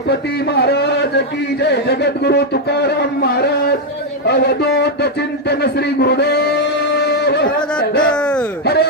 गणपती महाराज की जय। जगद्गुरु तुकाराम महाराज अवधूत चिंतन श्री गुरुदेव हरे।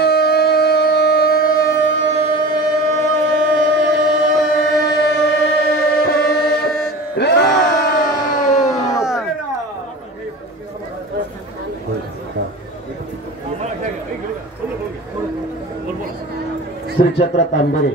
श्री क्षेत्र तांबेरे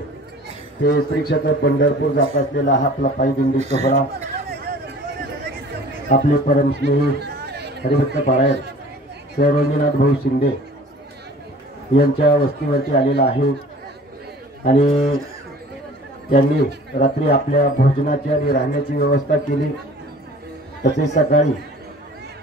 ते श्री क्षेत्र पंढरपूर जात असलेला हा आपला पायी दिंडी सोहळा आपले परमस्नेही हरिभक्त पारायण रंगनाथ भाऊ शिंदे यांच्या वस्तीवरती आलेला आहे आणि त्यांनी रात्री आपल्या भोजनाची आणि राहण्याची व्यवस्था केली। तसेच सकाळी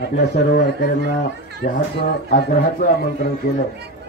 आपल्या सर्व वारकऱ्यांना चहाचं आग्रहाचं आमंत्रण केलं।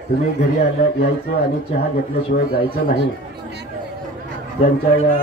तुम्ही घरी यायचं आणि चहा घेतल्याशिवाय जायचं नाही। त्यांच्या या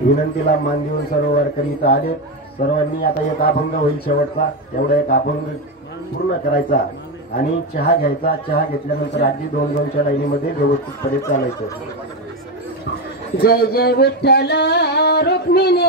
विनंतीला मान देऊन सर्व वारकरी इथं आले। सर्वांनी आता एक अभंग होईल शेवटचा, तेवढा एक अभंग पूर्ण करायचा आणि चहा घ्यायचा। चहा घेतल्यानंतर अगदी 2-2च्या लाईनीमध्ये व्यवस्थितपणे चालायचं। जय जय विठ्ठल रुक्मिणी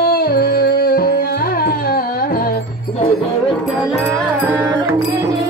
जय जय विठ्ठल रुक्मिणी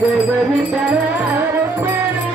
जय जय विठ्ठल रुक्मिणी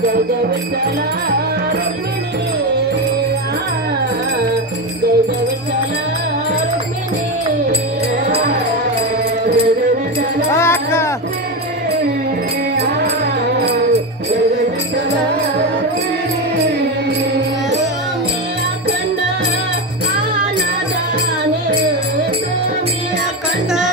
जय जय विठ्ठल रुक्मिणी जय जय विठ्ठल रुक्मिणी जय जय विठ्ठल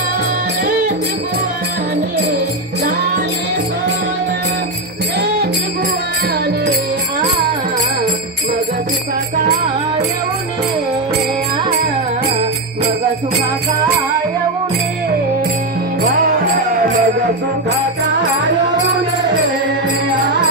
रुक्मिणी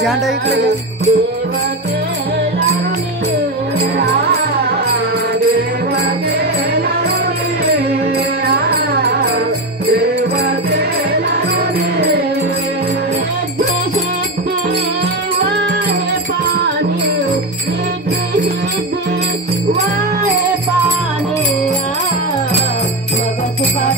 झंडा इकडे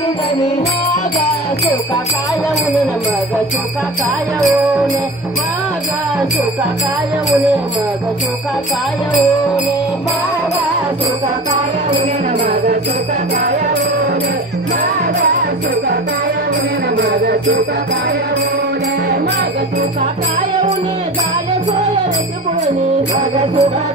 चिंतनी मग सुका काय उने मग सुका काय उने मग सुका काय उने मग सुका काय उने मग सुका काय उने मग सुका काय उने मग सुका काय उने मग सुका काय उने मग सुका काय उने झाले सोय रे त्रिभुवनी मग सुका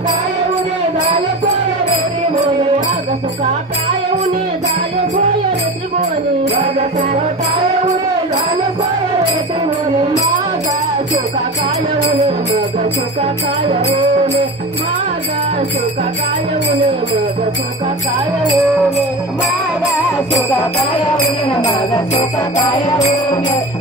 काय उने झाले सोय रे त्रिभुवनी मग सुका काय उने झाले सोय रे त्रिभुवनी मग सुका काय उने झाले सोय रे त्रिभुवनी मग सुका काय उने मग सुका काय उने मग सुका काय उने मग सुका काय उने मग सुका काय उने मग सुका काय उने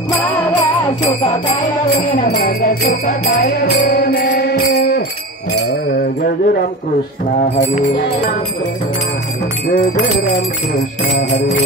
मग सुका काय उने मग सुका काय उने जय जय राम कृष्ण हरी जय जय राम कृष्ण हरी जय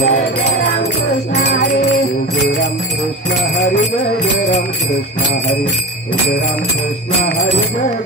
राम कृष्ण हरी जय राम कृष्ण हरी जय जय राम कृष्ण हरी जय राम कृष्ण हरी जय जय राम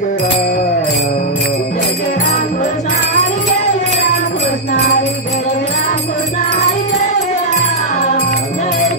जय राम कृष्ण हरी जय राम कृष्ण हरी जय राम कृष्ण हरी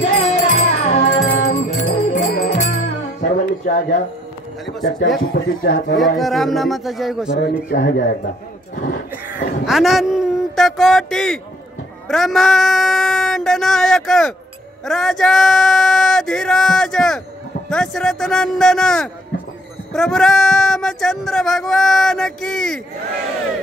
जय राम सर्वांनी चहा घ्या त्या सुपती चहा रामनामाचा जय घोष सर्वांनी चहा घ्या एकदा अनंत कोटी ब्रह्मांड नायक राजाधिराज दशरथ नंदन प्रभु रामचंद्र भगवान की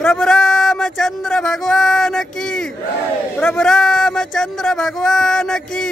प्रभु रामचंद्र भगवान की प्रभु रामचंद्र भगवान की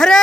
हरे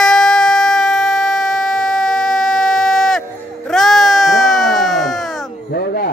राम बघा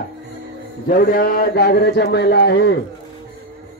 जेवढ्या गागऱ्याच्या महिला आहे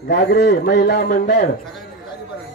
गागरे महिला मंडळ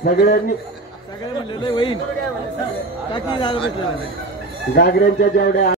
सगळ्यांनी गागऱ्यांच्या जेवढ्या